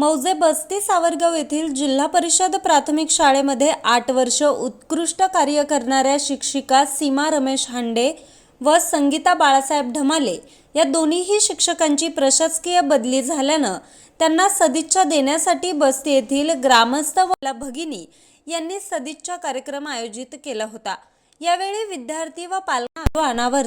मौजे बस्ती सावरगाव येथील जिल्हा परिषद प्राथमिक शाळेमध्ये 8 वर्ष उत्कृष्ट कार्य करणाऱ्या शिक्षिका सीमा रमेश हांडे व संगीता बाळासाहेब ढमाले या दोन्हीही शिक्षकांची प्रशासकीय बदली झाल्यानं त्यांना सदिच्छा देण्यासाठी बस्ती येथील ग्रामस्थ व भगिनी यांनी सदिच्छा कार्यक्रम आयोजित केला होता। यावेळी विद्यार्थी व पालकांना अनावर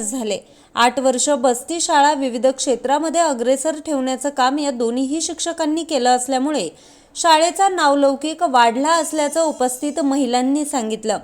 झाले। 8 वर्ष बस्ती शाळा विविध क्षेत्रामध्ये अग्रेसर ठेवण्याचं काम या दोन्हीही शिक्षकांनी केलं असल्यामुळे शाळेचा नावलौकिक वाढला असल्याचं उपस्थित महिलांनी सांगितलं।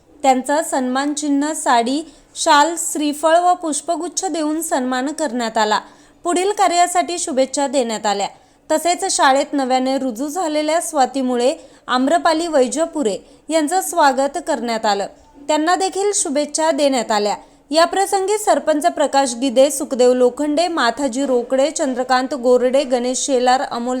त्यांचा सन्मान चिन्ह, साडी, शाल, श्रीफळ व पुष्पगुच्छ देऊन सन्मान करण्यात आला। पुढील कार्यासाठी शुभेच्छा देण्यात आल्या। तसेच शाळेत नव्याने रुजू झालेल्या स्वाती मुळे, आम्रपाली वैजपुरे यांचं स्वागत करण्यात आलं। त्यांना देखील शुभेच्छा देण्यात आल्या। या प्रसंगी सरपंच प्रकाश गिदे, सुखदेव लोखंडे, माथाजी रोकडे, चंद्रकांत गोरडे, गणेश शेलार, अमोल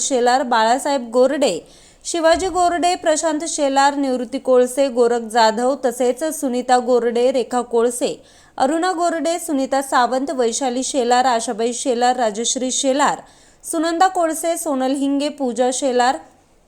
शेलार, बाळासाहेब गोरडे, शिवाजी गोरडे, प्रशांत शेलार, निवृत्ती कोळसे, गोरख जाधव तसेच सुनीता गोरडे, रेखा कोळसे, अरुणा गोरडे, सुनीता सावंत, वैशाली शेलार, आशाबाई शेलार, राजश्री शेलार, सुनंदा कोळसे, सोनल हिंगे, पूजा शेलार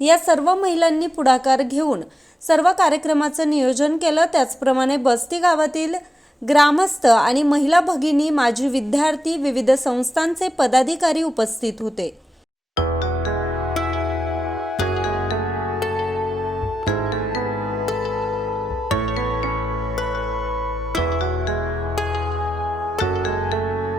या सर्व महिलांनी पुढाकार घेऊन सर्व कार्यक्रमाचं नियोजन केलं। त्याचप्रमाणे बस्ती गावातील ग्रामस्थ आणि महिला भगिनी, माजी विद्यार्थी, विविध संस्थांचे पदाधिकारी उपस्थित होते।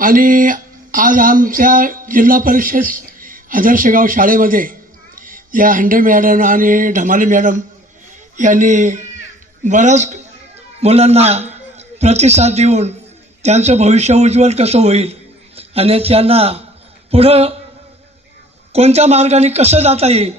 आणि आज आमच्या जिल्हा परिषद आदर्शगाव शाळेमध्ये या हांडे मॅडम आणि ढमाले मॅडम यांनी बऱ्याच मुलांना प्रतिसाद देऊन त्यांचं भविष्य उज्ज्वल कसं होईल आणि त्यांना पुढं कोणत्या मार्गाने कसं जाता येईल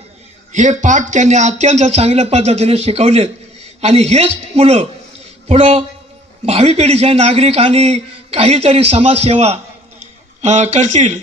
हे पाठ त्यांनी अत्यंत चांगल्या पद्धतीने शिकवलेत। आणि हेच मुलं पुढं भावी पिढीचे नागरिक आणि काहीतरी समाजसेवा करतील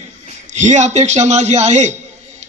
ही अपेक्षा माझी आहे।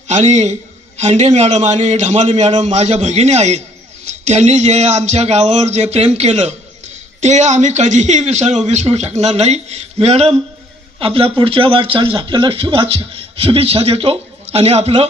आणि हांडे मॅडम आणि ढमाले मॅडम माझ्या भगिनी आहेत। त्यांनी जे आमच्या गावावर जे प्रेम केलं ते आम्ही कधीही विसरू शकणार नाही। मॅडम, आपल्या पुढच्या वाटचालीस आपल्याला शुभेच्छा देतो आणि आपलं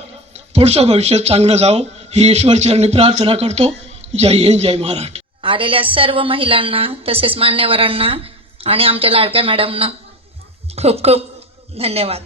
पुढचं भविष्य चांगलं जावं ही ईश्वरचरणी प्रार्थना करतो। जय हिंद, जय महाराष्ट्र। आलेल्या सर्व महिलांना तसेच मान्यवरांना आणि आमच्या लाडक्या मॅडमना खूप खूप धन्यवाद.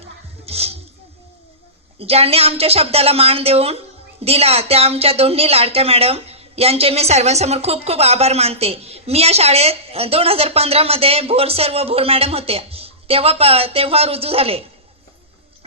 ज्यांनी आमच्या शब्दाला मान देऊन दिला त्या आमच्या दोन्ही लाडक्या मॅडम यांचे मी सर्वांसमोर खूप खूप आभार मानते. मी या शाळेत 2015 मध्ये भोर सर व भोर मॅडम होत्या. तेव्हा रुजू झाले,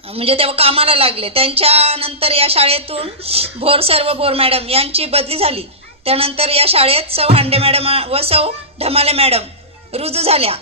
म्हणजे तेव्हा कामाला लागले. त्यांच्यानंतर या शाळेतून भोर सर व भोर मॅडम यांची बदली झाली. त्यानंतर या शाळेत सौ हांडे मॅडम व सौ ढमाले मॅडम रुजू झाल्या.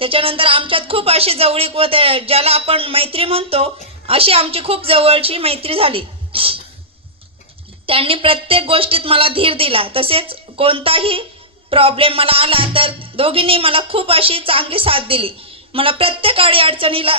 त्याच्यानंतर आमच्यात खूप अशी जवळीक व ज्याला आपण मैत्री म्हणतो अशी आमची खूप जवळची मैत्री झाली. त्यांनी प्रत्येक गोष्टीत मला धीर दिला. तसेच कोणताही प्रॉब्लेम मला आला तर दोघींनी मला खूप अशी चांगली साथ दिली. मला प्रत्येक अडीअडचणीला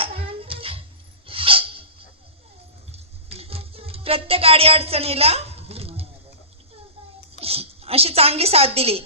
अशी चांगली साथ दिली.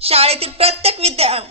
शाळेतील प्रत्येक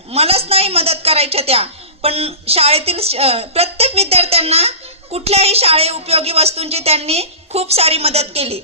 मलाच नाही मदत करायच्या त्या, पण शाळेतील प्रत्येक विद्यार्थ्यांना कुठल्याही शाळे उपयोगी वस्तूंची त्यांनी खूप सारी मदत केली.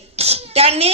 त्यांनी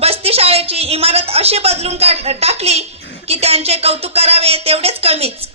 बस्ती शाळेची इमारत अशी बदलून टाकली की त्यांचे कौतुक करावे तेवढेच कमीच.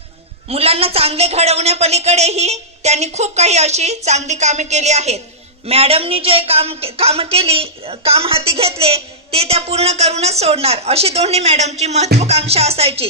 मुलांना चांगले घडवण्यापलीकडेही त्यांनी खूप काही अशी चांगली कामे केली आहेत. मॅडमनी जे काम हाती घेतले ते त्या पूर्ण करूनच सोडणार अशी दोन्ही मॅडमची महत्वाकांक्षा असायची.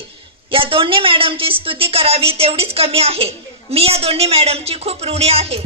या दोन्ही मॅडमची स्तुती करावी तेवढीच कमी आहे. मी या दोन्ही मॅडमची खूप ऋणी आहे.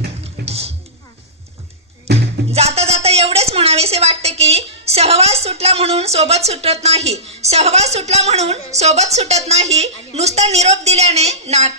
जाता जाता एवढेच म्हणावेसे वाटते की सहवास सुटला म्हणून सोबत सुटत नाही, सहवास सुटला म्हणून सोबत सुटत नाही. नुसता निरोप दिल्याने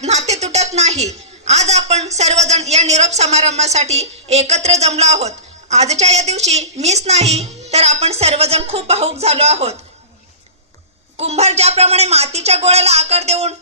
नाते तुटत नाही. आज आपण सर्वजण या निरोप समारंभासाठी एकत्र जमलो आहोत. आजच्या या दिवशी मीच नाही तर आपण सर्वजण खूप भावुक झालो आहोत. कुंभार ज्याप्रमाणे मातीच्या गोळ्याला आकार देऊन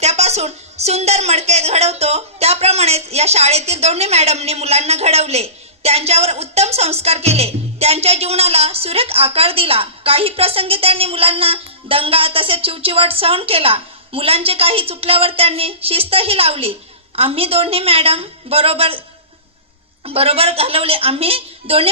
त्यापासून सुंदर मडके घडवतो त्याप्रमाणेच या शाळेतील दोन्ही मॅडमनी मुलांना घडवले. त्यांच्यावर उत्तम संस्कार केले. त्यांच्या जीवनाला सुरेख आकार दिला. काही प्रसंगी त्यांनी मुलांना दंगा तसेच चिवचिवाट सहन केला. मुलांचे काही चुकल्यावर त्यांनी शिस्तही लावली. आम्ही दोन्ही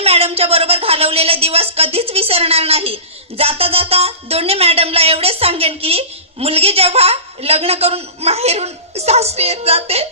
मॅडमच्या बरोबर घालवलेले दिवस कधीच विसरणार नाही. जाता जाता दोन्ही मॅडमला एवढेच सांगेन की मुलगी जेव्हा लग्न करून माहेरून सासरी येत जाते,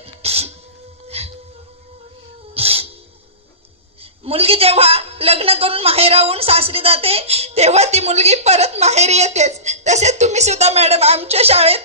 मुलगी जेव्हा लग्न करून माहेराहून सासरी जाते तेव्हा ती मुलगी परत माहेरी येतेच. तसेच तुम्ही सुद्धा मॅडम आमच्या शाळेत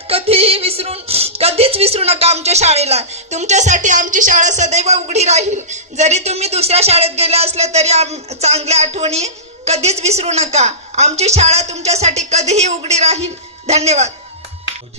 कधीच विसरू नका आमच्या शाळेला. तुमच्यासाठी आमची शाळा सदैव उघडी राहील. जरी तुम्ही दुसऱ्या शाळेत गेल्या असल्या तरी चांगल्या आठवणी कधीच विसरू नका. आमची शाळा तुमच्यासाठी कधीही उघडी राहील. धन्यवाद.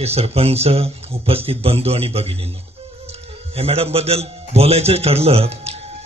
सरपंच, उपस्थित बंधू आणि भगिनींनो, या मॅडम बद्दल बोलायचं ठरलं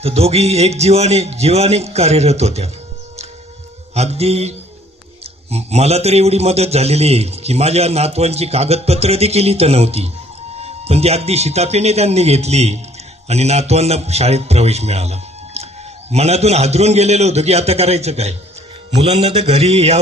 तर दोघी एक जीवाने कार्यरत होत्या. अगदी मला तर एवढी मदत झालेली आहे की माझ्या नातवांची कागदपत्र देखील इथं नव्हती, पण ती अगदी शिताफीने त्यांनी घेतली आणि नातवांना शाळेत प्रवेश मिळाला. मनातून हादरून गेलेलो होतो की आता करायचं काय. मुलांना तर घरी ह्या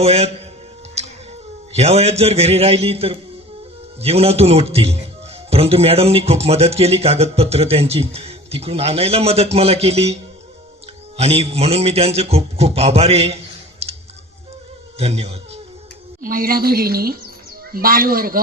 वयात जर घरी राहिली तर जीवनातून उठतील, परंतु मॅडमनी खूप मदत केली. कागदपत्र त्यांची तिकडून आणायला मदत मला केली आणि म्हणून मी त्यांचे खूप खूप आभारी आहे. धन्यवाद. महिला भगिनी, बालवर्ग,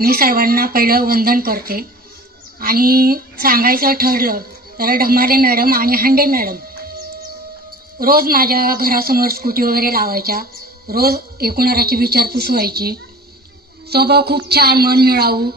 मी सर्वांना पहिलं वंदन करते. आणि सांगायचं ठरलं तर ढमाले मॅडम आणि हांडे मॅडम रोज माझ्या घरासमोर स्कूटी वगैरे लावायच्या. रोज एकूणाची विचारपूस व्हायची. स्वभाव खूप छान, मन मिळावू.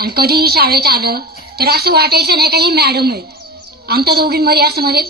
आणि कधीही शाळेत आलं तर असं वाटायचं नाही का ही मॅडम आहेत. आमच्या दोघींमध्ये असं मध्ये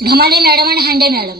ढमाले मॅडम आणि हांडे मॅडम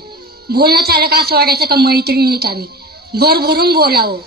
बोलणं चाललं का असं वाटायचं का मैत्रिणीत आम्ही भरभरून बोलावं.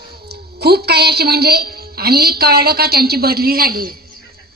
खूप काही असे म्हणजे. आणि कळालं का त्यांची बदली झाली.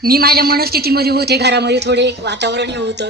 मी माझ्या मनस्थितीमध्ये होते. घरामध्ये थोडे वातावरण हे होतं,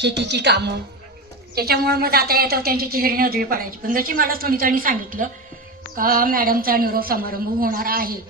शेतीची कामं, त्याच्यामुळे मग जाता येता त्यांची चेहरे नजरे पडायची. पण जशी मला सुनीतांनी सांगितलं का मॅडमचा निरोप समारंभ होणार आहे,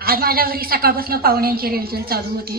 आज माझ्या घरी सकाळपासून पाहुण्यांची रेलचेल चालू होती,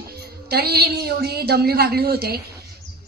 तरीही मी एवढी दमली भागली होते.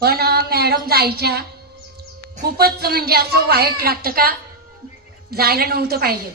पण मॅडम जायच्या. खूपच म्हणजे असं वाईट लागतं का जायला नव्हतं पाहिजे.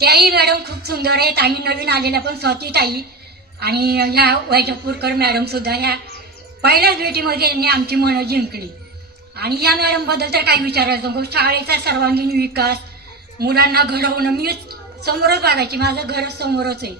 त्याही मॅडम खूप सुंदर आहेत. आणि नवीन आलेल्या पण स्वाती ताई आणि ह्या वैजपूरकर मॅडम सुद्धा ह्या पहिल्याच भेटीमध्ये यांनी आमची मनं जिंकली. आणि ह्या मॅडमबद्दल तर काही विचारायचं नको. शाळेचा सर्वांगीण विकास मुलांना घडवणं, मी समोरच बघायची, माझं घर समोरच आहे.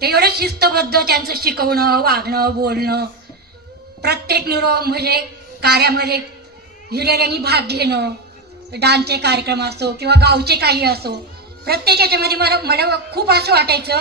ते एवढं शिस्तबद्ध त्यांचं शिकवणं, वागणं, बोलणं, प्रत्येक म्हणजे कार्यामध्ये हिरियांनी भाग घेणं, डान्सचे कार्यक्रम असो किंवा गावचे काही असो, प्रत्येक याच्यामध्ये मला खूप असं वाटायचं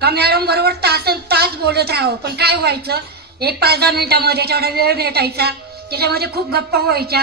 का मॅडम बरोबर तासन तास बोलत राहावं. पण काय व्हायचं, 1-5-10 मिनिटामध्ये तेवढा वेळ भेटायचा, त्याच्यामध्ये खूप गप्पा व्हायच्या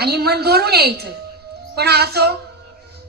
आणि मन भरून यायचं. पण असो,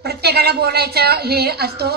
प्रत्येकाला बोलायचं हे असतो,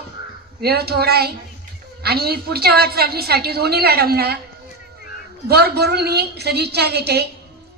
वेळ थोडा आहे. आणि पुढच्या वाटचालीसाठी दोन्ही मॅडमना भरभरून मी सदिच्छा देते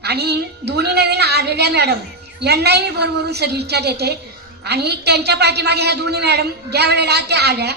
आणि दोन्ही नवीन आलेल्या मॅडम यांनाही मी भरभरून सदिच्छा देते. आणि त्यांच्या पाठीमागे ह्या दोन्ही मॅडम ज्या वेळेला त्या आल्या,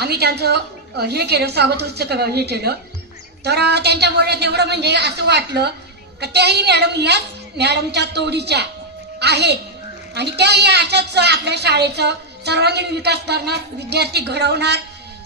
आम्ही त्यांचं हे केलं, स्वागत उत्सव हे केलं, तर त्यांच्या बोलण्यात एवढं म्हणजे असं वाटलं का त्याही मॅडम याच मॅडमच्या तोडीच्या आहेत आणि त्याही अशाच आपल्या शाळेचं सर्वांगीण विकास करणार, विद्यार्थी घडवणार,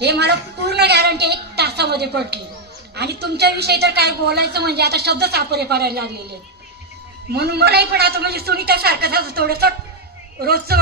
हे मला पूर्ण गॅरंटी 1 तासामध्ये पडली. आणि तुमच्याविषयी तर काय बोलायचं म्हणजे आता शब्द सापरे पडायला लागलेले. म्हणून मलाही पण आता म्हणजे सुनीता सारखंच असं थोडंसं रोजचं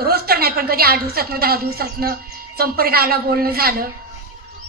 रोज तर नाही पण कधी 8 दिवसातनं 10 दिवसातनं संपर्काला बोलणं झालं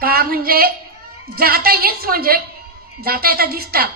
का म्हणजे जाता हेच म्हणजे जाता येता दिसतात.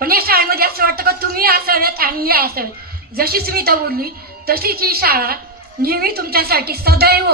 पण या शाळेमध्ये असं वाटतं का तुम्ही असावेत आणि हे असावेत. जशी सुनीता बोलली तशीच ही शाळा नेहमी तुमच्यासाठी सदैव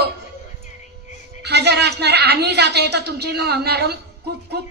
हजर असणार. आम्ही जाता येता तुमची मॅडम खूप खूप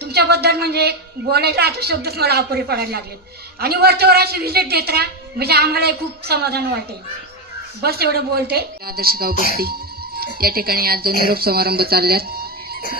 तुमच्याबद्दल म्हणजे बोलायला आता शब्दच मला अपुरे पडायला लागलेत. आणि वरच्यावर अशी व्हिजिट देत राहा म्हणजे आम्हालाही खूप समाधान वाटेल. बस एवढं बोलते. आदर्श गाव बस्ती या ठिकाणी आज जो निरोप समारंभ चालल्यात,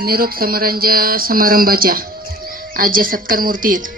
निरोप समारंभाच्या आज ज्या सत्कार मूर्ती आहेत,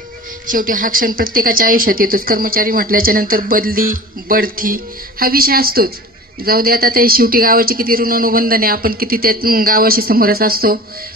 शेवटी हा क्षण प्रत्येकाच्या आयुष्यात येतोच. कर्मचारी म्हटल्याच्या नंतर बदली बढती हा विषय असतोच. जाऊ दे, आता ते शेवटी गावाची किती ऋणानुबंधन आहे, आपण किती त्या गावाशी समरस असतो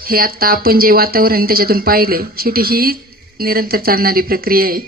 हे आता आपण जे वातावरण त्याच्यातून पाहिले. शेवटी ही निरंतर चालणारी प्रक्रिया आहे.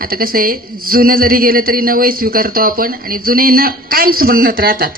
आता कसं आहे, जुनं जरी गेलं तरी नवंही स्वीकारतो आपण आणि जुने कायम स्मरणात राहतात.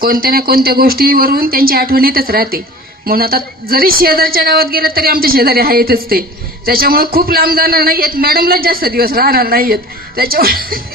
कोणत्या ना कोणत्या गोष्टीवरून त्यांची आठवण येतच राहते. म्हणून आता जरी शेजारच्या गावात गेलं तरी आमच्या शेजारी आहेतच ते, त्याच्यामुळे खूप लांब जाणार नाही आहेत, मॅडमलाच जास्त दिवस राहणार नाही आहेत. त्याच्यामुळे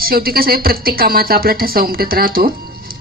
शेवटी कसं आहे, प्रत्येक कामाचा आपला ठसा उमटत राहतो.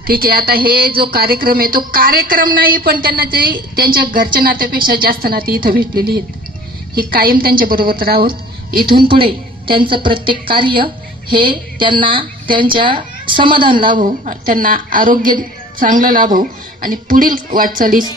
ठीक आहे, आता हे जो कार्यक्रम आहे तो कार्यक्रम नाही, पण त्यांना ते त्यांच्या घरच्या नात्यापेक्षा जास्त नाती इथं भेटलेली आहेत. ही कायम त्यांच्याबरोबर राहोत. इथून पुढे त्यांचं प्रत्येक कार्य हे त्यांना त्यांच्या समाधान लाभो, त्यांना आरोग्य चांगलं लाभो आणि पुढील वाटचालीस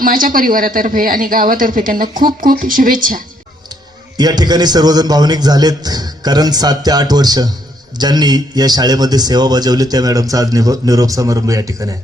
माझ्या परिवारातर्फे आणि गावातर्फे त्यांना खूप खूप शुभेच्छा. या ठिकाणी सर्वजण भावनिक झालेत, कारण 7 ते 8 वर्ष ज्यांनी या शाळेमध्ये सेवा बजावली त्या मॅडमचा आज निरोप समारंभ या ठिकाणी आहे.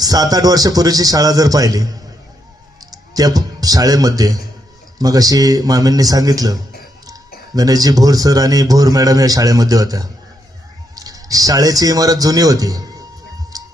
7-8 वर्षापूर्वीची शाळा जर पाहिली, त्या शाळेमध्ये मग अशी मामींनी सांगितलं, गणेशजी भोर सर आणि भोर मॅडम या शाळेमध्ये होत्या. शाळेची इमारत जुनी होती,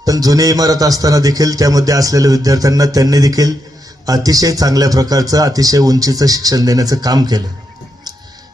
पण जुनी इमारत असताना देखील त्यामध्ये असलेल्या विद्यार्थ्यांना त्यांनी देखील अतिशय चांगल्या प्रकारचं, अतिशय उंचीचं शिक्षण देण्याचं काम केलं.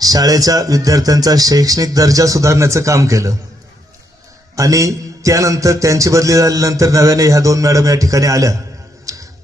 शाळेच्या विद्यार्थ्यांचा शैक्षणिक दर्जा सुधारण्याचं काम केलं. आणि त्यानंतर त्यांची बदली झाल्यानंतर नव्याने ह्या 2 मॅडम या ठिकाणी आल्या.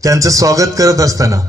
त्यांचं स्वागत करत असताना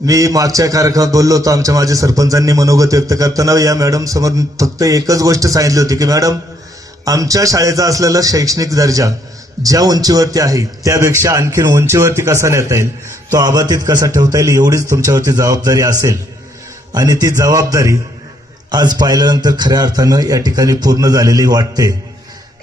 मी मागच्या कार्यक्रमात बोललो होतो, आमच्या माझ्या सरपंचांनी मनोगत व्यक्त करताना या मॅडम समोर फक्त एकच गोष्ट सांगितली होती की मॅडम, आमच्या शाळेचा असलेला शैक्षणिक दर्जा ज्या उंचीवरती आहे त्यापेक्षा आणखीन उंचीवरती कसा नेता येईल, तो अबाधित कसा ठेवता येईल, एवढीच तुमच्यावरती जबाबदारी असेल. आणि ती जबाबदारी आज पाहिल्यानंतर खऱ्या अर्थानं या ठिकाणी पूर्ण झालेली वाटते.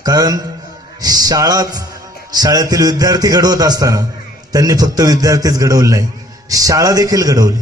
कारण शाळेतील विद्यार्थी घडवत असताना त्यांनी फक्त विद्यार्थीच घडवले नाही, शाळा देखील घडवली.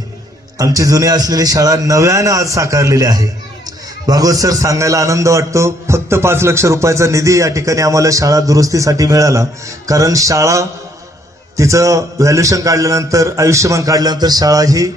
आमची जुनी असलेली शाळा नव्यानं आज साकारलेली आहे. भागवत सर, सांगायला आनंद वाटतो, फक्त 5 लाख रुपयाचा निधी या ठिकाणी आम्हाला शाळा दुरुस्तीसाठी मिळाला. कारण शाळा तिचं व्हॅल्युएशन काढल्यानंतर, आयुष्यमान काढल्यानंतर शाळा ही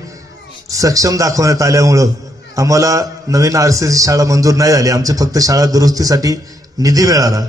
सक्षम दाखवण्यात आल्यामुळं आम्हाला नवीन RCC शाळा मंजूर नाही झाली. आमची फक्त शाळा दुरुस्तीसाठी निधी मिळाला.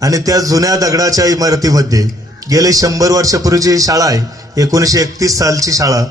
आणि त्या जुन्या दगडाच्या इमारतीमध्ये गेले 100 वर्षापूर्वीची ही शाळा आहे, 1931 सालची शाळा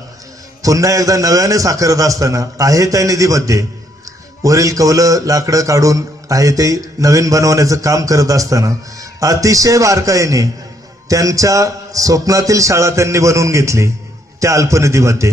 पुन्हा एकदा नव्याने साकारत असताना आहे त्या निधीमध्ये वरील कौलं लाकडं काढून आहे ते नवीन बनवण्याचं काम करत असताना अतिशय बारकाईने त्यांच्या स्वप्नातील शाळा त्यांनी बनवून घेतली त्या अल्पनिधीमध्ये.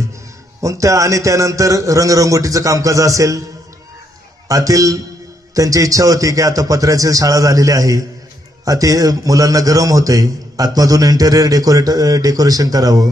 मग आणि त्यानंतर रंगरंगोटीचं कामकाज असेल, आतील त्यांची इच्छा होती की आता पत्र्याची शाळा झालेली आहे, ते मुलांना गरम होते, आतमधून इंटेरियर डेकोरेशन करावं,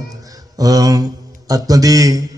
आतमध्ये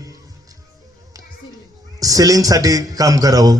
सिलिंगसाठी काम करावं,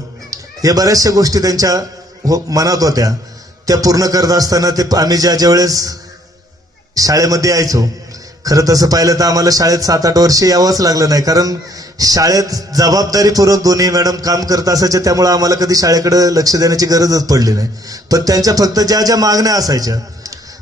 हे बऱ्याचशा गोष्टी त्यांच्या मनात होत्या. त्या पूर्ण करत असताना ते आम्ही ज्या वेळेस शाळेमध्ये यायचो, खरं तसं पाहिलं तर आम्हाला शाळेत 7-8 वर्ष यावंच लागलं नाही, कारण शाळेत जबाबदारीपूर्वक दोन्ही मॅडम काम करत असायचे, त्यामुळे आम्हाला कधी शाळेकडे लक्ष देण्याची गरजच पडली नाही. पण त्यांच्या फक्त ज्या मागण्या असायच्या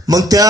मग त्या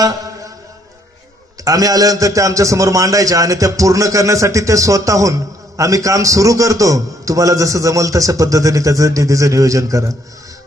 आम्ही आल्यानंतर त्या आमच्यासमोर मांडायच्या आणि त्या पूर्ण करण्यासाठी ते स्वतःहून आम्ही काम सुरू करतो, तुम्हाला जसं जमल तशा पद्धतीने त्याचं निधीचं नियोजन करा.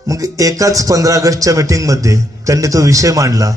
मग एकाच 15 ऑगस्टच्या मीटिंगमध्ये त्यांनी तो विषय मांडला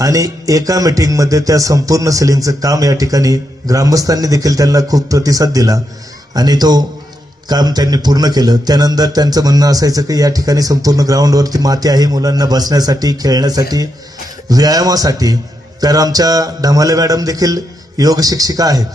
आणि एका मीटिंगमध्ये त्या संपूर्ण सिलिंगचं काम या ठिकाणी ग्रामस्थांनी देखील त्यांना खूप प्रतिसाद दिला आणि तो काम त्यांनी पूर्ण केलं. त्यानंतर त्यांचं म्हणणं असायचं की या ठिकाणी संपूर्ण ग्राउंडवरती माती आहे मुलांना बसण्यासाठी, खेळण्यासाठी, व्यायामासाठी. तर आमच्या ढमाले मॅडम देखील योग शिक्षिका आहेत,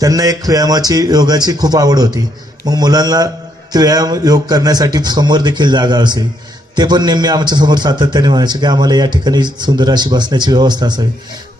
त्यांना एक योगाची खूप आवड होती. मग मुलांना व्यायाम योग करण्यासाठी समोर देखील जागा असेल, ते पण नेहमी आमच्या समोर सातत्याने म्हणायचे की आम्हाला या ठिकाणी सुंदर अशी बसण्याची व्यवस्था असावी.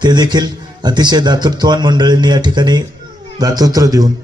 ते देखील अतिशय दातृत्ववान मंडळींनी या ठिकाणी दातृत्व देऊन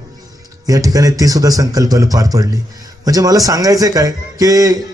या ठिकाणी ती सुद्धा संकल्पना पार पडली. म्हणजे मला सांगायचं काय की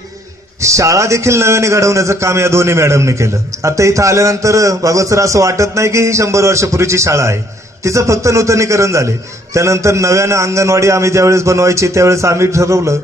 शाळा देखील नव्याने घडवण्याचं काम या दोन्ही मॅडमने केलं. आता इथं आल्यानंतर भागवत सर असं वाटत नाही की ही 100 वर्षापूर्वीची शाळा आहे, तिचं फक्त नूतनीकरण झाले. त्यानंतर नव्यानं अंगणवाडी आम्ही ज्यावेळेस बनवायची त्यावेळेस आम्ही ठरवलं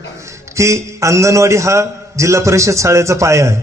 की अंगणवाडी हा जिल्हा परिषद शाळेचा पाया आहे.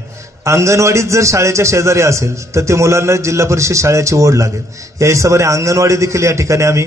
अंगणवाडीत जर शाळेच्या शेजारी असेल तर ते मुलांना जिल्हा परिषद शाळेची ओढ लागेल. या हिशोबाने अंगणवाडी देखील या ठिकाणी आम्ही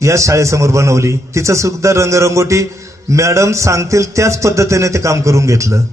या शाळेसमोर बनवली. तिचं सुद्धा रंगरंगोटी मॅडम सांगतील त्याच पद्धतीने ते काम करून घेतलं.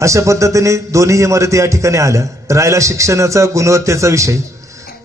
अशा पद्धतीने दोन्ही इमारती या ठिकाणी आल्या. राहिला शिक्षणाचा गुणवत्तेचा विषय,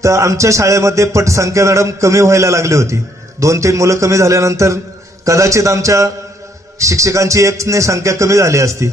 तर आमच्या शाळेमध्ये पटसंख्या मॅडम कमी व्हायला लागली होती. 2-3 मुलं कमी झाल्यानंतर कदाचित आमच्या शिक्षकांची एकने संख्या कमी झाली असती.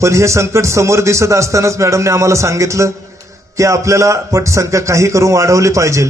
पण हे संकट समोर दिसत असतानाच मॅडमने आम्हाला सांगितलं की आपल्याला पटसंख्या काही करून वाढवली पाहिजे.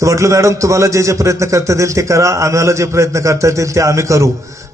तर म्हटलं मॅडम तुम्हाला जे प्रयत्न करता येतील ते करा, आम्हाला जे प्रयत्न करता येतील ते आम्ही करू.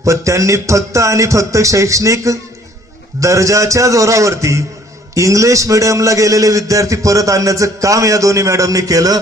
पण त्यांनी फक्त आणि फक्त शैक्षणिक दर्जाच्या जोरावरती इंग्लिश मिडियमला गेलेले विद्यार्थी परत आणण्याचं काम या दोन्ही मॅडमनी केलं.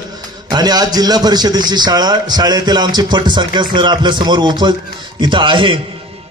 आणि आज जिल्हा परिषदेची शाळेतील आमची पटसंख्या सर आपल्या समोर इथं आहे,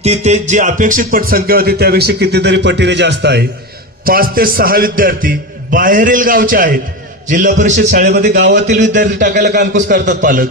ते जी अपेक्षित पटसंख्या होती त्यापेक्षा कितीतरी पटीने जास्त आहे. 5 ते 6 विद्यार्थी बाहेरील गावचे आहेत. जिल्हा परिषद शाळेमध्ये गावातील विद्यार्थी टाकायला कानकूस करतात पालक,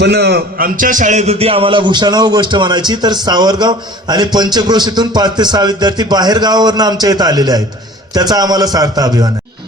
पण आमच्या शाळेमध्ये आम्हाला भूषणावं गोष्ट म्हणायची तर सावरगाव आणि पंचक्रोशीतून 5 ते 6 विद्यार्थी बाहेर गावावरनं आमच्या इथं आलेले आहेत. त्याचा आम्हाला सार्थ अभिमान आहे.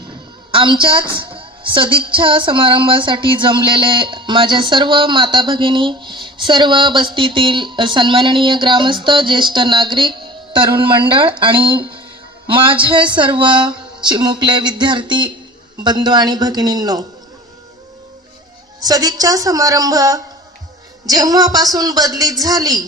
आमच्याच सदिच्छा समारंभासाठी जमलेले माझ्या सर्व माता भगिनी, सर्व बस्तीतील सन्माननीय ग्रामस्थ, ज्येष्ठ नागरिक, तरुण मंडळ आणि माझे सर्व चिमुकले विद्यार्थी बंधू आणि भगिनींनो, सदिच्छा समारंभ जेव्हापासून बदलीत झाली,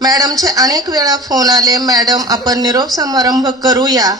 मॅडमचे अनेक वेळा फोन आले, मॅडम आपण निरोप समारंभ करूया,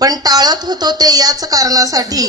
पण टाळत होतो ते याच कारणासाठी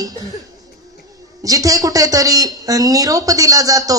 जिथे कुठेतरी निरोप दिला जातो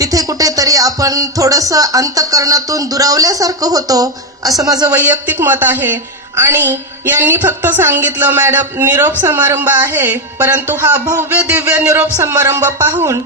तिथे कुठेतरी आपण थोडंसं अंतःकरणातून दुरावल्यासारखं होतो, असं माझं वैयक्तिक मत आहे. आणि यांनी फक्त सांगितलं मॅडम निरोप समारंभ आहे, परंतु हा भव्य दिव्य निरोप समारंभ पाहून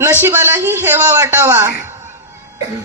नशिबालाही हेवा वाटावा,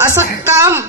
असं काम,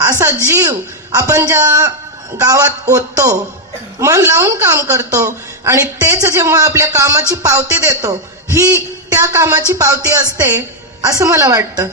असा जीव आपण ज्या गावात ओततो, मन लावून काम करतो आणि तेच जेव्हा आपल्या कामाची पावती देतो, ही त्या कामाची पावती असते असं मला वाटतं.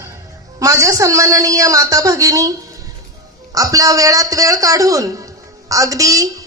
माझ्या सन्माननीय माता भगिनी आपल्या वेळात वेळ काढून अगदी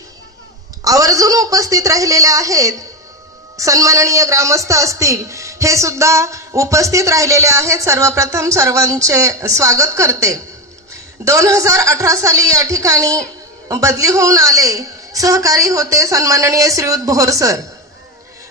आवर्जून उपस्थित राहिलेल्या आहेत. सन्माननीय ग्रामस्थ असतील, हे सुद्धा उपस्थित राहिलेले आहेत. सर्वप्रथम सर्वांचे स्वागत करते. 2018 साली या ठिकाणी बदली होऊन आले, सहकारी होते सन्माननीय श्रीयुत भोर सर.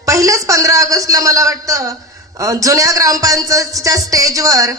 पहिलेच 15 ऑगस्टला मला वाटतं जुन्या ग्रामपंचायतीच्या स्टेजवर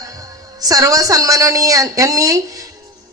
सर्व सन्माननीय यांनी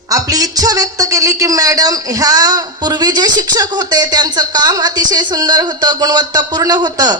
आपली इच्छा व्यक्त केली की मॅडम ह्या पूर्वी जे शिक्षक होते त्यांचं काम अतिशय सुंदर होतं, गुणवत्तापूर्ण होतं,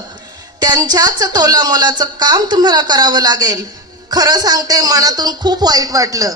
त्यांच्याच तोलामोलाचं काम तुम्हाला करावं लागेल. खरं सांगते, मनातून खूप वाईट वाटलं.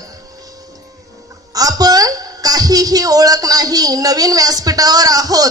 आपण काहीही ओळख नाही, नवीन व्यासपीठावर आहोत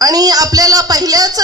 आणि आपल्याला पहिल्याच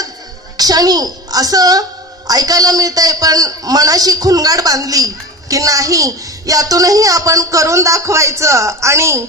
क्षणी असं ऐकायला मिळतंय, पण मनाशी खुणगाड बांधली की नाही, यातूनही आपण करून दाखवायचं. आणि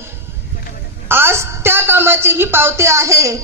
आज त्या कामाची ही पावती आहे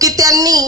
की त्यांनी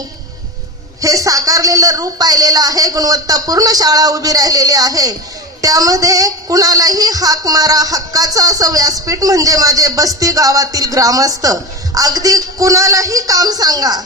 हे साकारलेलं रूप पाहिलेलं आहे. गुणवत्तापूर्ण शाळा उभी राहिलेली आहे. त्यामध्ये कुणालाही हाक मारा, हक्काचं असं व्यासपीठ म्हणजे माझे बस्ती गावातील ग्रामस्थ. अगदी कुणालाही काम सांगा,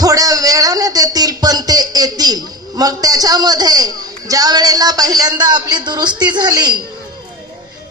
थोड्या वेळाने देतील पण ते येतील. मग त्याच्यामध्ये ज्या वेळेला पहिल्यांदा आपली दुरुस्ती झाली,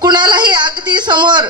कुणालाही अगदी समोर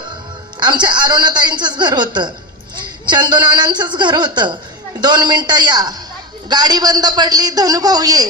आमच्या अरुणाताईंचंच घर होतं, चंदुनानांचंच घर होतं, 2 मिनिटं या, गाडी बंद पडली, धनुभाऊ ये,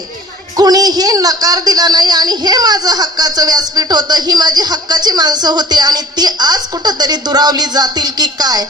कुणीही नकार दिला नाही. आणि हे माझं हक्काचं व्यासपीठ होतं, ही माझी हक्काची माणसं होती आणि ती आज कुठंतरी दुरावली जातील की काय,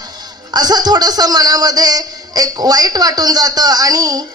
असं थोडंसं मनामध्ये एक वाईट वाटून जातं. आणि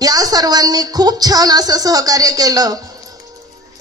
या सर्वांनी खूप छान असं सहकार्य केलं.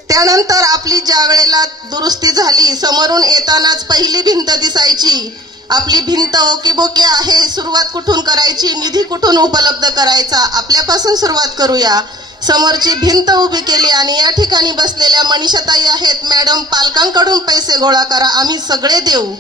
त्यानंतर आपली ज्या वेळेला दुरुस्ती झाली, समोरून येतानाच पहिली भिंत दिसायची. आपली भिंत ओकेबोके आहे, सुरुवात कुठून करायची, निधी कुठून उपलब्ध करायचा, आपल्यापासून सुरुवात करूया. समोरची भिंत उभी केली आणि या ठिकाणी बसलेल्या मनीषाताई आहेत, मॅडम पालकांकडून पैसे गोळा करा, आम्ही सगळे देऊ.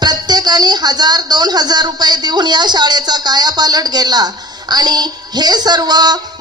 प्रत्येकाने 1000-2000 रुपये देऊन या शाळेचा कायापालट गेला. आणि हे सर्व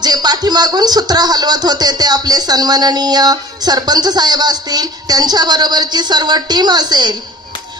जे पाठीमागून सूत्र हलवत होते ते आपले सन्माननीय सरपंच साहेब असतील, त्यांच्याबरोबरची सर्व टीम असेल.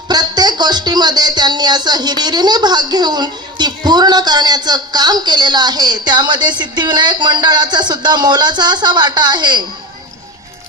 प्रत्येक गोष्टीमध्ये त्यांनी असं हिरिरीने भाग घेऊन ती पूर्ण करण्याचं काम केलेलं आहे. त्यामध्ये सिद्धिविनायक मंडळाचा सुद्धा मोलाचा असा वाटा आहे.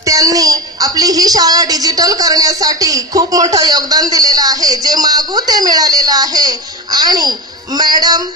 त्यांनी आपली ही शाळा डिजिटल करण्यासाठी खूप मोठं योगदान दिलेलं आहे. जे मागू ते मिळालेलं आहे. आणि मॅडम,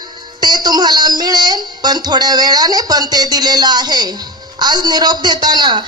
ते तुम्हाला मिळेल पण थोड्या वेळाने, पण ते दिलेलं आहे. आज निरोप देताना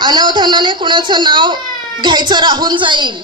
अनावधानाने कुणाचं नाव घ्यायचं राहून जाईल,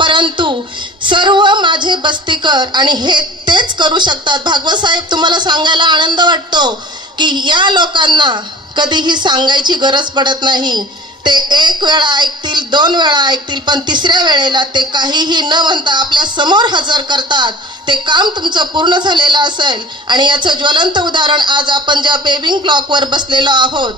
परंतु सर्व माझे बस्तीकर आणि हे तेच करू शकतात. भागवत साहेब, तुम्हाला सांगायला आनंद वाटतो की या लोकांना कधीही सांगायची गरज पडत नाही. ते 1 वेळा ऐकतील, 2 वेळा ऐकतील, पण 3ऱ्या वेळेला ते काहीही न म्हणता आपल्या समोर हजर करतात. ते काम तुमचं पूर्ण झालेलं असेल. आणि याचं ज्वलंत उदाहरण आज आपण ज्या पेविंग ब्लॉकवर बसलेलो आहोत,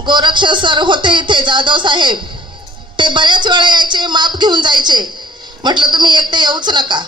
गोरक्ष सर होते इथे, जाधव साहेब, ते बऱ्याच वेळा यायचे, माप घेऊन जायचे. म्हटलं तुम्ही एकटे येऊच नका,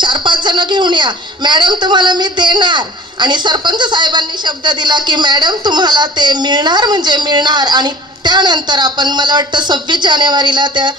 4-5 जण घेऊन या, मॅडम तुम्हाला मी देणार. आणि सरपंच साहेबांनी शब्द दिला की मॅडम तुम्हाला ते मिळणार म्हणजे मिळणार. आणि त्यानंतर आपण, मला वाटतं 26 जानेवारीला त्या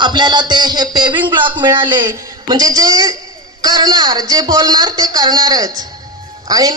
आपल्याला ते हे पेविंग ब्लॉक मिळाले. म्हणजे जे करणार, जे बोलणार ते करणारच. आणि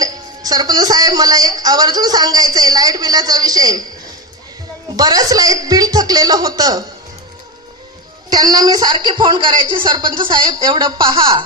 सरपंच साहेब, मला एक आवर्जून सांगायचंय, लाईट बिलाचा विषय, बरंच लाईट बिल थकलेलं होतं. त्यांना मी सारखे फोन करायचे, सरपंच साहेब एवढं पहा.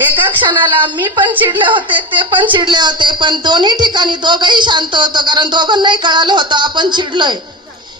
एका क्षणाला मी पण चिडले होते, ते पण चिडले होते, पण दोन्ही ठिकाणी दोघंही शांत होतो, कारण दोघांनाही कळालं होतं आपण चिडलोय.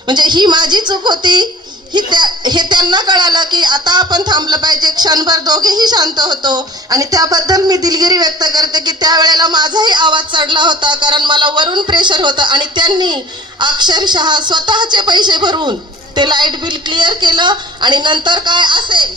म्हणजे ही माझी चूक होती, हे त्यांना कळालं की आता आपण थांबलं पाहिजे. क्षणभर दोघेही शांत होतो. आणि त्याबद्दल मी दिलगिरी व्यक्त करते की त्यावेळेला माझाही आवाज चढला होता, कारण मला वरून प्रेशर होतं. आणि त्यांनी अक्षरशः स्वतःचे पैसे भरून ते लाईट बिल क्लिअर केलं. आणि नंतर काय असेल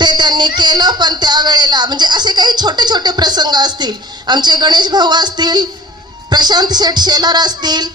ते त्यांनी केलं. पण त्यावेळेला म्हणजे असे काही छोटे छोटे प्रसंग असतील, आमचे गणेश भाऊ असतील, प्रशांत शेठ शेलार असतील,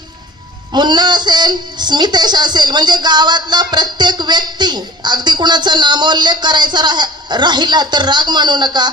मुन्ना असेल, स्मितेश असेल, म्हणजे गावातला प्रत्येक व्यक्ती, अगदी कुणाचा नामोल्लेख करायचा राहिला तर राग मानू नका,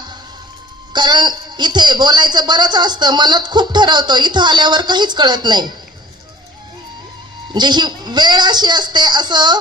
कारण इथे बोलायचं बरंच असतं, मनात खूप ठरवतो, इथं आल्यावर काहीच कळत नाही. म्हणजे ही वेळ अशी असते असं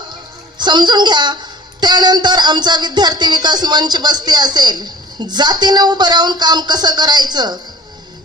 समजून घ्या. त्यानंतर आमचा विद्यार्थी विकास मंच बस्ती असेल, जातीनं उभं राहून काम कसं करायचं,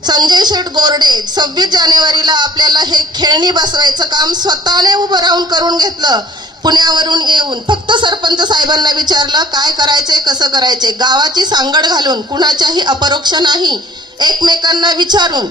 संजय शेठ गोरडे 26 जानेवारीला आपल्याला हे खेळणी बसवायचं काम स्वतःने उभं राहून करून घेतलं. पुण्यावरून येऊन फक्त सरपंच साहेबांना विचारलं काय करायचंय, कसं करायचंय, गावाची सांगड घालून, कुणाच्याही अपरोक्ष नाही, एकमेकांना विचारून.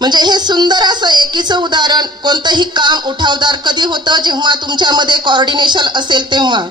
म्हणजे हे सुंदर असं एकीचं उदाहरण. कोणतंही काम उठावदार कधी होतं, जेव्हा तुमच्यामध्ये कोऑर्डिनेशन असेल तेव्हा.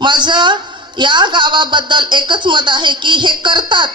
माझं या गावाबद्दल एकच मत आहे की हे करतात,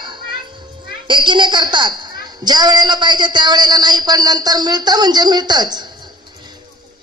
एकीने करतात, ज्या वेळेला पाहिजे त्या वेळेला नाही, पण नंतर मिळतं म्हणजे मिळतंच.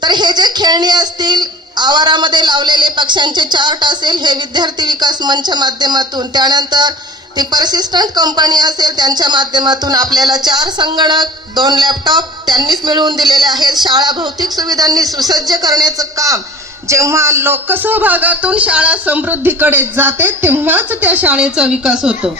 तर हे जे खेळणी असतील, आवारामध्ये लावलेले पक्ष्यांचे चार्ट असेल हे विद्यार्थी विकास मंचच्या माध्यमातून, त्यानंतर ती परसिस्टंट कंपनी असेल त्यांच्या माध्यमातून आपल्याला 4 संगणक 2 लॅपटॉप त्यांनीच मिळवून दिलेले आहेत. शाळा भौतिक सुविधांनी सुसज्ज करण्याचं काम जेव्हा लोकसहभागातून शाळा समृद्धीकडे जाते तेव्हाच त्या शाळेचा विकास होतो.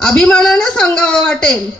अभिमानाने सांगावं वाटेल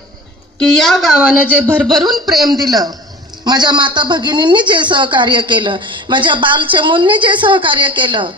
की या गावानं जे भरभरून प्रेम दिलं, माझ्या माता भगिनींनी जे सहकार्य केलं, माझ्या बालचमूंनी जे सहकार्य केलं,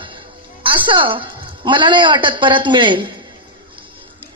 असं मला नाही वाटत परत मिळेल.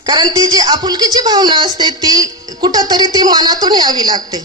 कारण ती जी आपुलकीची भावना असते ती कुठंतरी ती मनातून यावी लागते.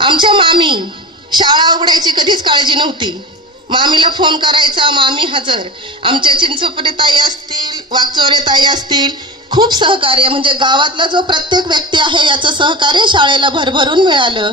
आमच्या मामी शाळा उघडायची कधीच काळजी नव्हती. मामीला फोन करायचा, मामी हजर. आमच्या चिंचोपडे ताई असतील, वागचोरे ताई असतील, खूप सहकार्य, म्हणजे गावातला जो प्रत्येक व्यक्ती आहे याचं सहकार्य शाळेला भरभरून मिळालं.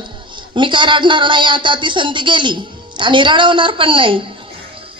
मी काय रडणार नाही, आता ती संधी गेली आणि रडवणार पण नाही.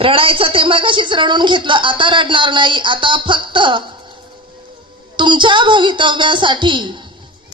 रडायचं ते मगाशीच रडून घेतलं, आता रडणार नाही. आता फक्त तुमच्या भवितव्यासाठी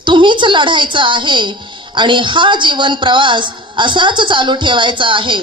तुम्हीच लढायचं आहे आणि हा जीवन प्रवास असाच चालू ठेवायचा आहे.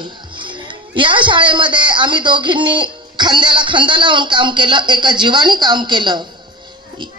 या शाळेमध्ये आम्ही दोघींनी खांद्याला खांदा लावून काम केलं, एका जीवाने काम केलं.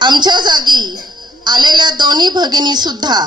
आमच्या जागी आलेल्या दोन्ही भगिनी सुद्धा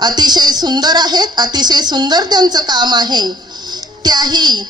अतिशय सुंदर आहेत, अतिशय सुंदर त्यांचं काम आहे. त्याही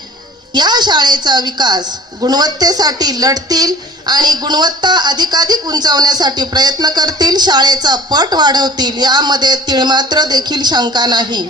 या शाळेचा विकास गुणवत्तेसाठी लढतील आणि गुणवत्ता अधिकाधिक उंचावण्यासाठी प्रयत्न करतील, शाळेचा पट वाढवतील, यामध्ये तिळमात्र देखील शंका नाही.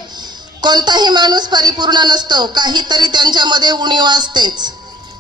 कोणताही माणूस परिपूर्ण नसतो, काहीतरी त्यांच्यामध्ये उणीव असतेच.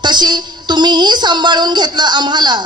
तशी तुम्हीही सांभाळून घेतलं आम्हाला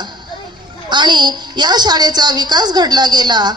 आणि या शाळेचा विकास घडला गेला.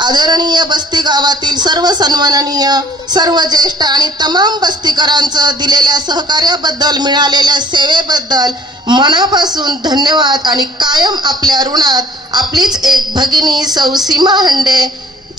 आदरणीय बस्ती गावातील सर्व सन्माननीय सर्व ज्येष्ठ आणि तमाम बस्तीकरांचं दिलेल्या सहकार्याबद्दल, मिळालेल्या सेवेबद्दल मनापासून धन्यवाद. आणि कायम आपल्या ऋणात आपलीच एक भगिनी सौ सीमा हंडे.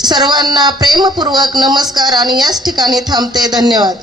सर्वांना प्रेमपूर्वक नमस्कार आणि याच ठिकाणी थांबते. धन्यवाद.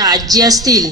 आजी असतील,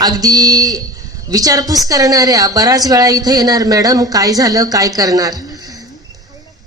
अगदी विचारपूस करणाऱ्या, बराच वेळा इथे येणार, मॅडम काय झालं, काय करणार.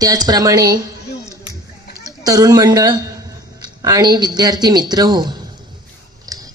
त्याचप्रमाणे तरुण मंडळ आणि विद्यार्थी मित्र हो,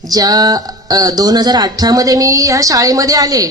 ज्या 2018 मी ह्या शाळेमध्ये आले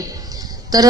तर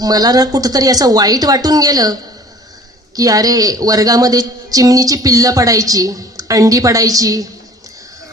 मला ना कुठंतरी असं वाईट वाटून गेलं की अरे, वर्गामध्ये चिमणीची पिल्लं पडायची, अंडी पडायची,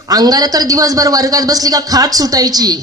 अंगाला तर दिवसभर वर्गात बसली का खात सुटायची.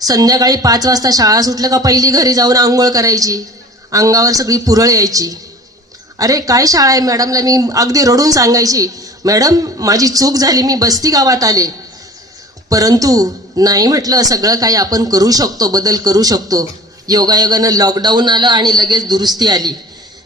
संध्याकाळी 5 वाजता शाळा सुटलं का पहिली घरी जाऊन आंघोळ करायची, अंगावर सगळी पुरळ यायची. अरे काय शाळा आहे मॅडमला मी अगदी रडून सांगायची, मॅडम माझी चूक झाली, मी बस्ती गावात आले. परंतु नाही म्हटलं, सगळं काही आपण करू शकतो, बदल करू शकतो. योगायोगानं लॉकडाऊन आलं आणि लगेच दुरुस्ती आली.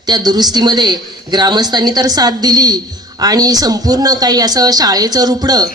त्या दुरुस्तीमध्ये ग्रामस्थांनी तर साथ दिली आणि संपूर्ण काही असं शाळेचं रुपडं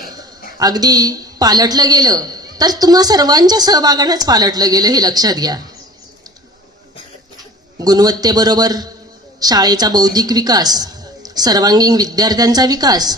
अगदी पालटलं गेलं. तर तुम्हा सर्वांच्या सहभागानेच पालटलं गेलं, हे लक्षात घ्या. गुणवत्तेबरोबर शाळेचा बौद्धिक विकास, सर्वांगीण विद्यार्थ्यांचा विकास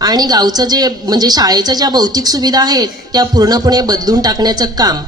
आणि गावचं जे म्हणजे शाळेच्या ज्या भौतिक सुविधा आहेत त्या पूर्णपणे बदलून टाकण्याचं काम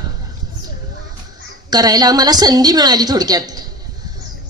करायला आम्हाला संधी मिळाली. थोडक्यात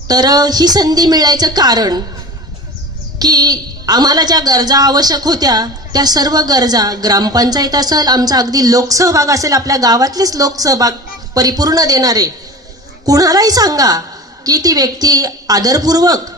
तर ही संधी मिळायचं कारण की आम्हाला ज्या गरजा आवश्यक होत्या त्या सर्व गरजा, ग्रामपंचायत असेल, आमचा अगदी लोकसहभाग असेल, आपल्या गावातलेच लोकसहभाग परिपूर्ण देणारे कुणालाही सांगा की ती व्यक्ती आदरपूर्वक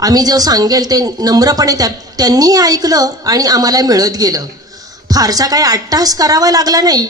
आम्ही जो सांगेल ते नम्रपणे त्यांनी ऐकलं आणि आम्हाला मिळत गेलं. फारसा काही अट्टास करावा लागला नाही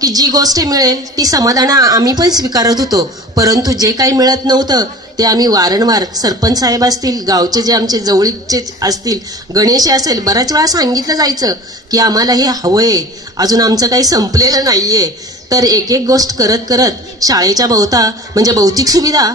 की जी गोष्ट मिळेल ती समाधान आम्ही पण स्वीकारत होतो. परंतु जे काही मिळत नव्हतं ते आम्ही वारंवार सरपंच साहेब असतील, गावचे जे आमचे जवळचे असतील, गणेश असेल, बऱ्याच वेळा सांगितलं जायचं की आम्हाला हे हवंय, अजून आमचं काही संपलेलं नाहीये. तर एक एक गोष्ट करत करत शाळेच्या म्हणजे भौतिक सुविधा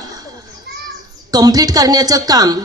कंप्लीट करण्याचं काम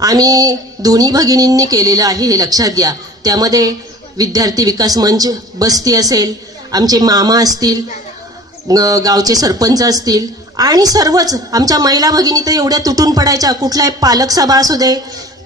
आम्ही दोन्ही भगिनींनी केलेलं आहे, हे लक्षात घ्या. त्यामध्ये विद्यार्थी विकास मंच बस्ती असेल, आमचे मामा असतील, गावचे सरपंच असतील आणि सर्वच आमच्या महिला भगिनी तर एवढ्या तुटून पडायच्या. कुठलाही पालक सभा असू दे,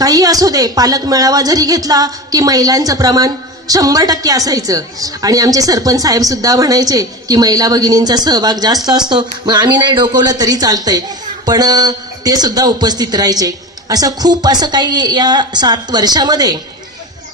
काही असू दे, पालक मेळावा जरी घेतला की महिलांचं प्रमाण 100% असायचं. आणि आमचे सरपंच साहेब सुद्धा म्हणायचे की महिला भगिनींचा सहभाग जास्त असतो, मग आम्ही नाही डोकवलं तरी चालतंय, पण ते सुद्धा उपस्थित राहायचे. असं खूप असं काही या 7 वर्षामध्ये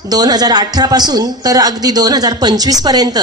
2018 पासून तर अगदी 2025 पर्यंत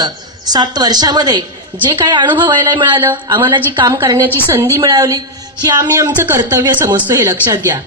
7 वर्षामध्ये जे काही अनुभवायला मिळालं, आम्हाला जी काम करण्याची संधी मिळाली, ही आम्ही आमचं कर्तव्य समजतो, हे लक्षात घ्या.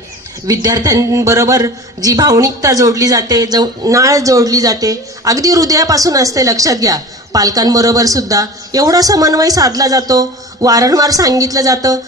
विद्यार्थ्यांबरोबर जी भावनिकता जोडली जाते, नाळ जोडली जाते, अगदी हृदयापासून असते, लक्षात घ्या. पालकांबरोबर सुद्धा एवढा समन्वय साधला जातो, वारंवार सांगितलं जातं.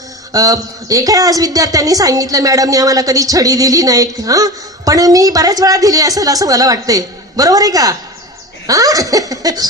एका आज विद्यार्थ्यांनी सांगितलं, मॅडमने आम्हाला कधी छडी दिली नाहीत, हां, पण मी बऱ्याच वेळा दिली असेल असं मला वाटतंय. बरोबर आहे का?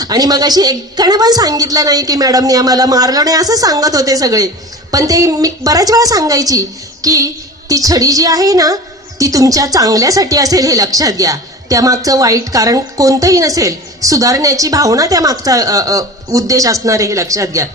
आणि मग अशी एकाने पण सांगितलं नाही की मॅडमने आम्हाला मारलं नाही, असं सांगत होते सगळे. पण ते मी बऱ्याच वेळा सांगायची की ती छडी जी आहे ना, ती तुमच्या चांगल्यासाठी असेल, हे लक्षात घ्या. त्यामागचं वाईट कारण कोणतंही नसेल, सुधारण्याची भावना त्यामागचा उद्देश असणार आहे, हे लक्षात घ्या.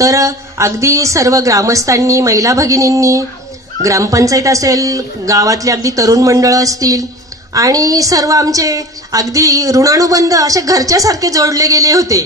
तर अगदी सर्व ग्रामस्थांनी, महिला भगिनींनी, ग्रामपंचायत असेल, गावातले अगदी तरुण मंडळ असतील आणि सर्व आमचे अगदी ऋणानुबंध असे घरच्यासारखे जोडले गेले होते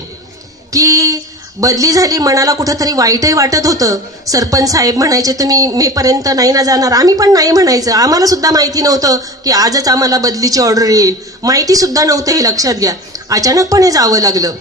की बदली झाली, मनाला कुठंतरी वाईटही वाटत होतं. सरपंच साहेब म्हणायचे, तुम्ही मेपर्यंत नाही ना जाणार? आम्ही पण नाही म्हणायचं. आम्हाला सुद्धा माहिती नव्हतं की आजच आम्हाला बदलीची ऑर्डर येईल, माहिती सुद्धा नव्हतं, हे लक्षात घ्या. अचानकपणे जावं लागलं.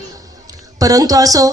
परंतु असो,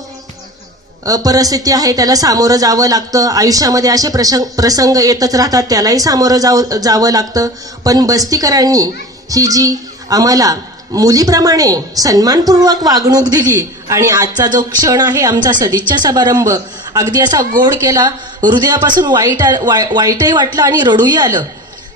परिस्थिती आहे, त्याला सामोरं जावं लागतं. आयुष्यामध्ये असे प्रसंग येतच राहतात, त्यालाही सामोरं जावं लागतं. पण बस्तीकरांनी ही जी आम्हाला मुलीप्रमाणे सन्मानपूर्वक वागणूक दिली आणि आजचा जो क्षण आहे आमचा सदिच्छा समारंभ अगदी असा गोड केला, हृदयापासून वाईटही वाटलं आणि रडूही आलं.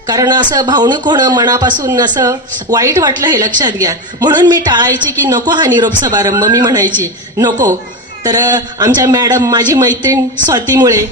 कारण असं भावनिक होणं, मनापासून असं वाईट वाटलं, हे लक्षात घ्या. म्हणून मी टाळायची की नको हा निरोप समारंभ, मी म्हणायची नको. तर आमच्या मॅडम, माझी मैत्रीण स्वातीमुळे,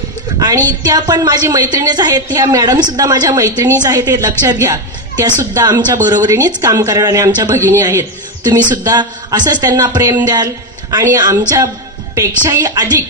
आणि त्या पण माझी मैत्रिणीच आहेत, ह्या मॅडम सुद्धा माझ्या मैत्रिणीच आहेत, हे लक्षात घ्या. त्या सुद्धा आमच्या बरोबरीनेच काम करणाऱ्या आमच्या भगिनी आहेत. तुम्ही सुद्धा असंच त्यांना प्रेम द्याल आणि आमच्यापेक्षाही अधिक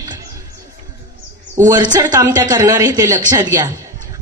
वरचढ काम त्या करणार आहे, ते लक्षात घ्या.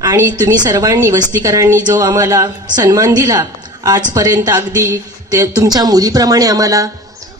आणि तुम्ही सर्वांनी, वस्तीकरांनी जो आम्हाला सन्मान दिला आजपर्यंत, अगदी ते तुमच्या मुलीप्रमाणे आम्हाला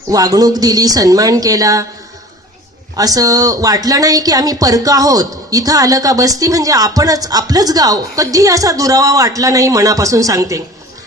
वागणूक दिली, सन्मान केला. असं वाटलं नाही की आम्ही परक आहोत. इथं आलं का बस्ती म्हणजे आपणच, आपलंच गाव, कधीही असा दुरावा वाटला नाही, मनापासून सांगते.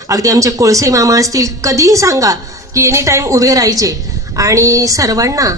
अगदी आमचे कोळसे मामा असतील, कधीही सांगा की एनी टाईम उभे राहायचे. आणि सर्वांना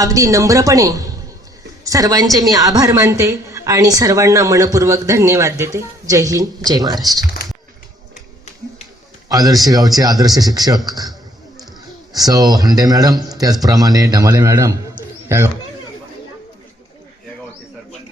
अगदी नम्रपणे सर्वांचे मी आभार मानते आणि सर्वांना मनपूर्वक धन्यवाद देते. जय हिंद, जय महाराष्ट्र. आदर्श गावचे आदर्श शिक्षक सौ हंडे मॅडम, त्याचप्रमाणे ढमाले मॅडम, या गावचे सरपंच,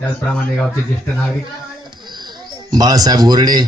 त्याचप्रमाणे गावचे ज्येष्ठ नागरिक बाळासाहेब गोरडे,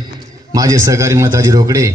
माझे सहकारी मताजी रोकडे,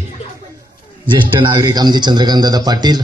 ज्येष्ठ नागरिक आमचे चंद्रकांतदादा पाटील,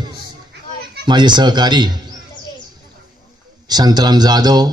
माझे सहकारी शांताराम जाधव,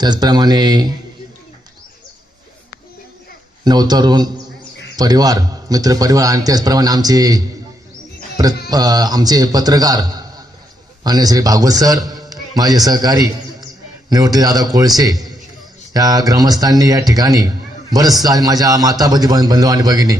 त्याचप्रमाणे नवतरुण परिवार, मित्रपरिवार, आणि त्याचप्रमाणे आमचे पत्रकार आणि श्री भागवत सर, माझे सहकारी निवृत्ती दादा कोळसे, या ग्रामस्थांनी या ठिकाणी बरंचसं, माझ्या माता बंधू आणि भगिनी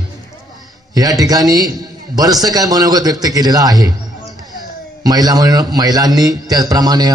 या ठिकाणी बरंचसं काय मनोगत व्यक्त केलेलं आहे. महिलांनी, त्याचप्रमाणे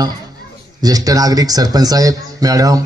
ज्येष्ठ नागरिक, सरपंच साहेब, मॅडम,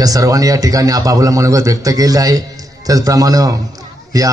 या सर्वांनी या ठिकाणी आपापलं मनोगत व्यक्त केले आहे. त्याचप्रमाणे या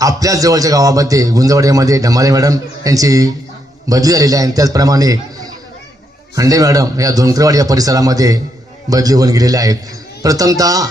आपल्याच जवळच्या गावामध्ये गुंजवड्यामध्ये ढमाले मॅडम यांची बदली झालेली आहे. त्याचप्रमाणे हंडे मॅडम या धोनकरवाड या परिसरामध्ये बदली होऊन गेलेल्या आहेत. प्रथमतः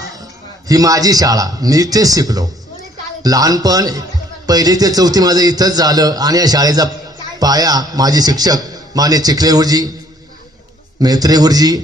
ही माझी शाळा, मी इथेच शिकलो. लहानपण 1ली ते 4थी माझं इथंच झालं आणि या शाळेचा पाया माझे शिक्षक माने चिखले गुरुजी, मेत्रे गुरुजी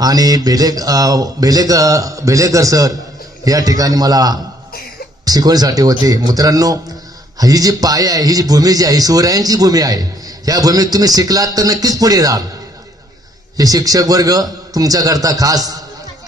आणि बेलेकर सर या ठिकाणी मला शिकवण्यासाठी होते. मित्रांनो, ही जी पाया आहे, ही जी भूमी जी आहे, ही शिवरायांची भूमी आहे. या भूमीत तुम्ही शिकलात तर नक्कीच पुढे जाल. हे शिक्षक वर्ग तुमच्याकरता खास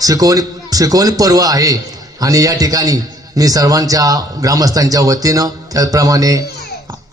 शिकवणी पर्व आहे. आणि या ठिकाणी मी सर्वांच्या ग्रामस्थांच्या वतीनं, त्याचप्रमाणे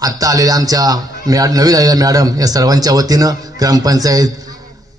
आत्ता आलेल्या आमच्या नवीन आलेल्या मॅडम या सर्वांच्या वतीनं,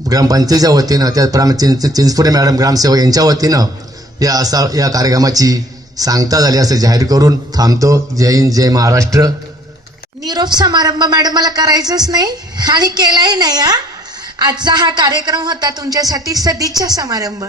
ग्रामपंचायतीच्या वतीनं, त्याचप्रमाणे चिंचपुरे मॅडम ग्रामसेवक यांच्या वतीनं या कार्यक्रमाची सांगता झाली असं जाहीर करून थांबतो. जय हिंद, जय महाराष्ट्र. निरोप समारंभ मॅडम मला करायचंच नाही आणि केलाही नाही. आजचा हा कार्यक्रम होता तुमच्यासाठी सदिच्छा समारंभ.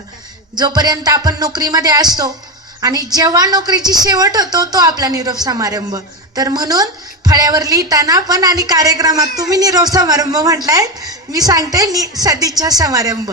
जोपर्यंत आपण नोकरीमध्ये असतो आणि जेव्हा नोकरीची शेवट होतो तो आपला निरोप समारंभ. तर म्हणून फळ्यावर लिहिताना पण आणि कार्यक्रमात तुम्ही निरोप समारंभ म्हटलाय, मी सांगते सदिच्छा समारंभ.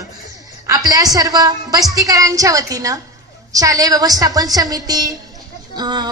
आपल्या सर्व बस्तीकरांच्या वतीनं शालेय व्यवस्थापन समिती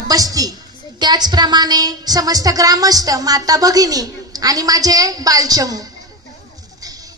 बस्ती, त्याचप्रमाणे समस्त ग्रामस्थ, माता भगिनी आणि माझे बालचमू,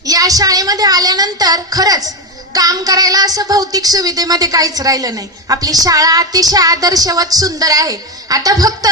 या शाळेमध्ये आल्यानंतर खरंच काम करायला असं भौतिक सुविधेमध्ये काहीच राहिलं नाही. आपली शाळा अतिशय आदर्शवत सुंदर आहे. आता फक्त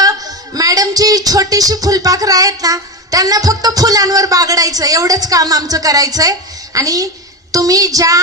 मॅडमची छोटीशी फुलपाखरं आहेत ना, त्यांना फक्त फुलांवर बागडायचं एवढंच काम आमचं करायचंय. आणि तुम्ही ज्या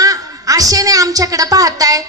आशेने आमच्याकडे पाहताय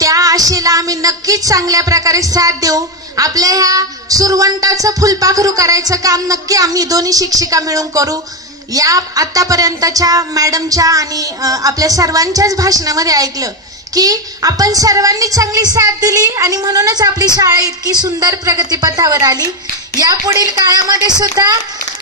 त्या आशेला आम्ही नक्कीच चांगल्या प्रकारे साथ देऊ. आपल्या ह्या सुरवंटाचं फुलपाखरू करायचं काम नक्की आम्ही दोन्ही शिक्षिका मिळून करू. या आतापर्यंतच्या मॅडमच्या आणि आपल्या सर्वांच्याच भाषणामध्ये ऐकलं की आपण सर्वांनी चांगली साथ दिली आणि म्हणूनच आपली शाळा इतकी सुंदर प्रगतीपथावर आली. यापुढील काळामध्ये सुद्धा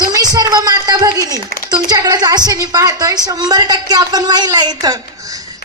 तुम्ही सर्व माता भगिनी तुमच्याकडेच आशेने पाहतोय. 100% आपण महिला इथं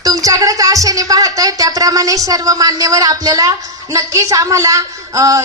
तुमच्याकडेच आशेने पाहतोय. त्याप्रमाणे सर्व मान्यवर आपल्याला नक्कीच आम्हाला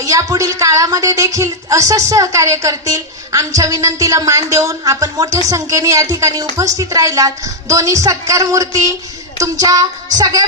यापुढील काळामध्ये देखील असंच सहकार्य करतील. आमच्या विनंतीला मान देऊन आपण मोठ्या संख्येने या ठिकाणी उपस्थित राहिलात. दोन्ही सत्कार मूर्ती तुमच्या सगळ्या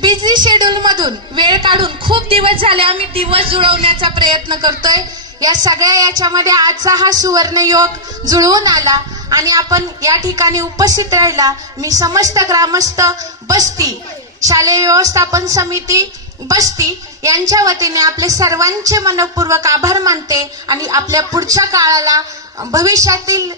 बिझी शेड्यूल मधून वेळ काढून खूप दिवस झाले आम्ही दिवस जुळवण्याचा प्रयत्न करतोय. या सगळ्या याच्यामध्ये आजचा हा सुवर्ण योग जुळवून आला आणि आपण या ठिकाणी उपस्थित राहिला. मी समस्त ग्रामस्थ बस्ती, शालेय व्यवस्थापन समिती बस्ती यांच्या वतीने आपले सर्वांचे मनपूर्वक आभार मानते आणि आपल्या पुढच्या काळाला, भविष्यातील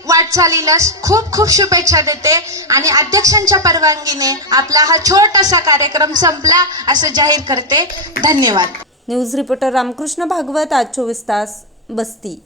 वाटचालीला खूप खूप शुभेच्छा देते. आणि अध्यक्षांच्या परवानगीने आपला हा छोटासा कार्यक्रम संपला असं जाहीर करते. धन्यवाद. न्यूज रिपोर्टर रामकृष्ण भागवत, आज 24 तास, बस्ती.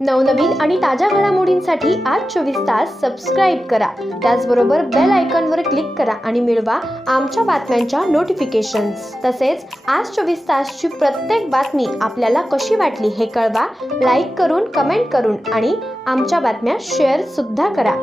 नवनवीन आणि ताज्या घडामोडींसाठी आज 24 तास सबस्क्राईब करा. त्याचबरोबर बेल आयकॉनवर क्लिक करा आणि मिळवा आमच्या बातम्यांच्या नोटिफिकेशन्स. तसेच आज 24 तासची प्रत्येक बातमी आपल्याला कशी वाटली हे कळवा. लाईक करून, कमेंट करून आणि आमच्या बातम्या शेअर सुद्धा करा.